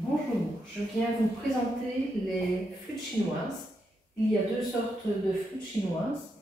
Bonjour, je viens vous présenter les flûtes chinoises. Il y a deux sortes de flûtes chinoises.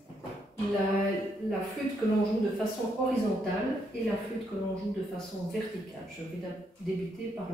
La flûte que l'on joue de façon horizontale et la flûte que l'on joue de façon verticale. Je vais débuter par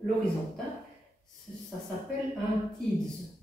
l'horizontale. Ça s'appelle un tiz.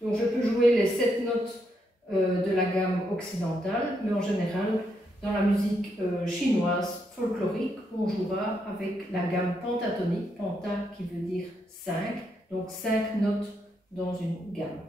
Donc je peux jouer les 7 notes de la gamme occidentale, mais en général, dans la musique chinoise folklorique, on jouera avec la gamme pentatonique, penta qui veut dire 5, donc 5 notes dans une gamme.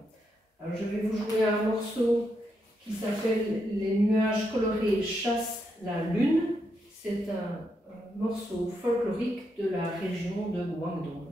Alors je vais vous jouer un morceau qui s'appelle « Les nuages colorés chassent la lune ». C'est un morceau folklorique de la région de Guangdong.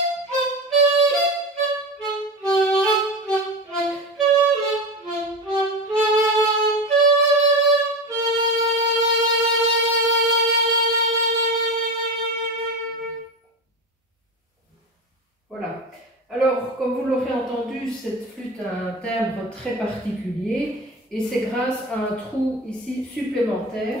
Voilà. Alors, comme vous l'aurez entendu, cette flûte a un timbre très particulier et c'est grâce à un trou ici supplémentaire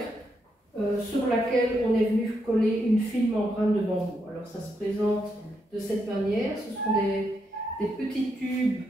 sur laquelle on est venu coller une fine membrane de bambou. Alors, ça se présente de cette manière. Ce sont des petits tubes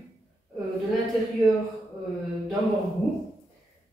de l'intérieur d'un bambou.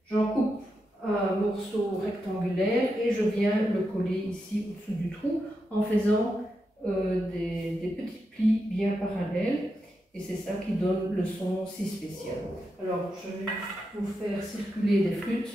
J'en coupe un morceau rectangulaire et je viens le coller ici au-dessous du trou en faisant des petits plis bien parallèles, et c'est ça qui donne le son si spécial. Alors je vais vous faire circuler des flûtes,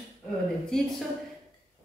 des titres,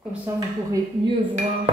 comme ça vous pourrez mieux voir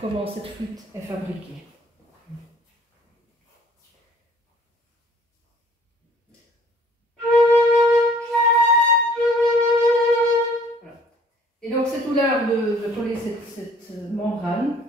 comment cette flûte est fabriquée. Voilà. Et donc c'est tout l'art de coller cette membrane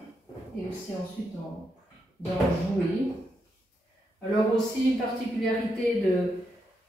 et aussi ensuite d'en jouer. Alors aussi une particularité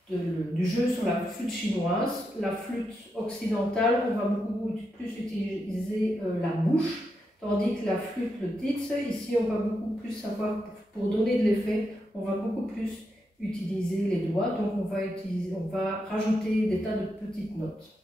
du jeu sur la flûte chinoise, la flûte occidentale, on va beaucoup plus utiliser la bouche, tandis que la flûte, le tiz, ici on va beaucoup plus savoir, pour donner de l'effet, on va beaucoup plus utiliser les doigts, donc on va rajouter des tas de petites notes.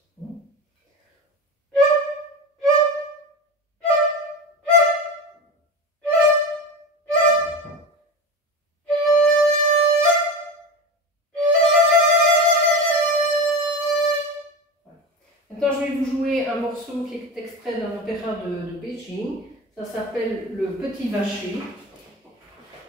Maintenant, je vais vous jouer un morceau qui est extrait d'un opéra de Beijing. Ça s'appelle Le Petit Vacher.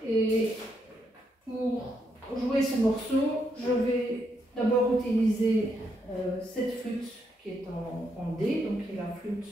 Et pour jouer ce morceau, je vais d'abord utiliser cette flûte qui est en D, donc qui est la flûte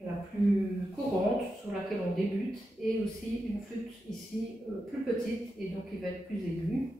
la plus courante sur laquelle on débute, et aussi une flûte ici plus petite et donc qui va être plus aiguë.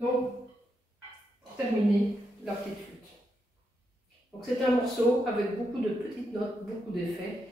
Donc, pour terminer, la petite flûte. Donc c'est un morceau avec beaucoup de petites notes, beaucoup d'effets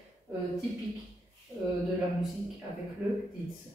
typiques de la musique avec le tiz.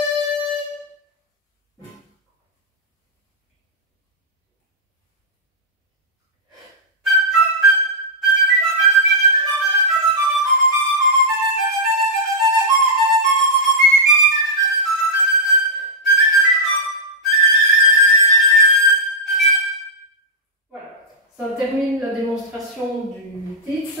démonstration du tits.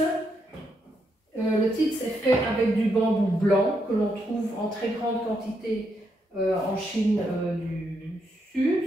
Le tits est fait avec du bambou blanc que l'on trouve en très grande quantité en Chine du Sud.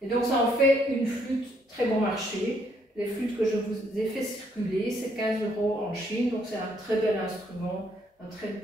Et donc ça en fait une flûte très bon marché. Les flûtes que je vous ai fait circuler, c'est 15 € en Chine, donc c'est un très bel instrument, un très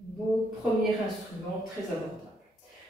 beau premier instrument, très abordable.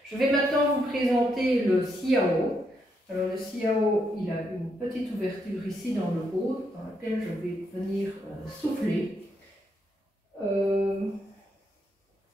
Je vais maintenant vous présenter le xiao. Alors le xiao, il a une petite ouverture ici dans le haut, dans laquelle je vais venir souffler.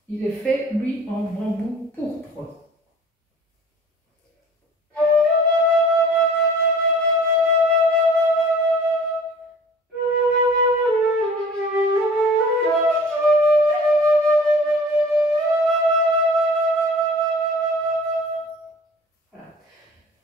Il est fait, lui, en bambou pourpre.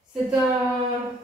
C'est un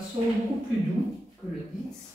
son beaucoup plus doux que le dits.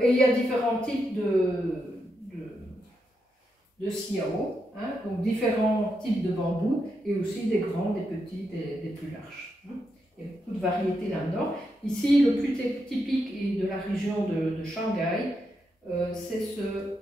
Et il y a différents types de xiao, donc différents types de bambous, et aussi des grands, des petits, des plus larges. Il y a beaucoup de variétés là-dedans. Ici, le plus typique est de la région de Shanghai. C'est ce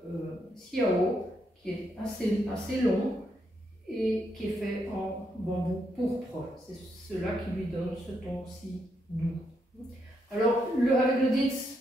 xiao qui est assez long et qui est fait en bambou pourpre. C'est cela qui lui donne ce ton si doux. Alors, avec le dits,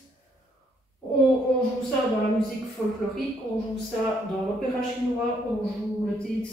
on joue ça dans la musique folklorique, on joue ça dans l'opéra chinois, on joue le dits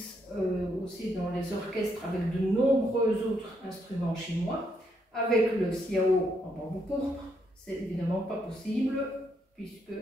aussi dans les orchestres avec de nombreux autres instruments chinois. Avec le xiao en bambou pourpre, c'est évidemment pas possible puisque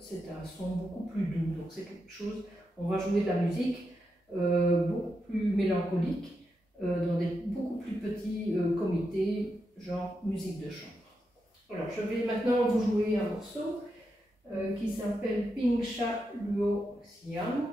c'est un son beaucoup plus doux. Donc c'est quelque chose, on va jouer de la musique beaucoup plus mélancolique dans des beaucoup plus petits comités, genre musique de chambre. Alors je vais maintenant vous jouer un morceau qui s'appelle Ping Sha Luo Xian.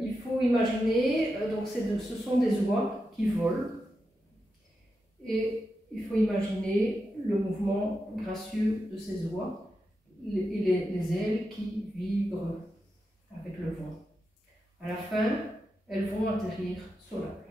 Il faut imaginer, donc ce sont des oies qui volent, et il faut imaginer le mouvement gracieux de ces oies et les ailes qui vibrent avec le vent. À la fin, elles vont atterrir sur la terre.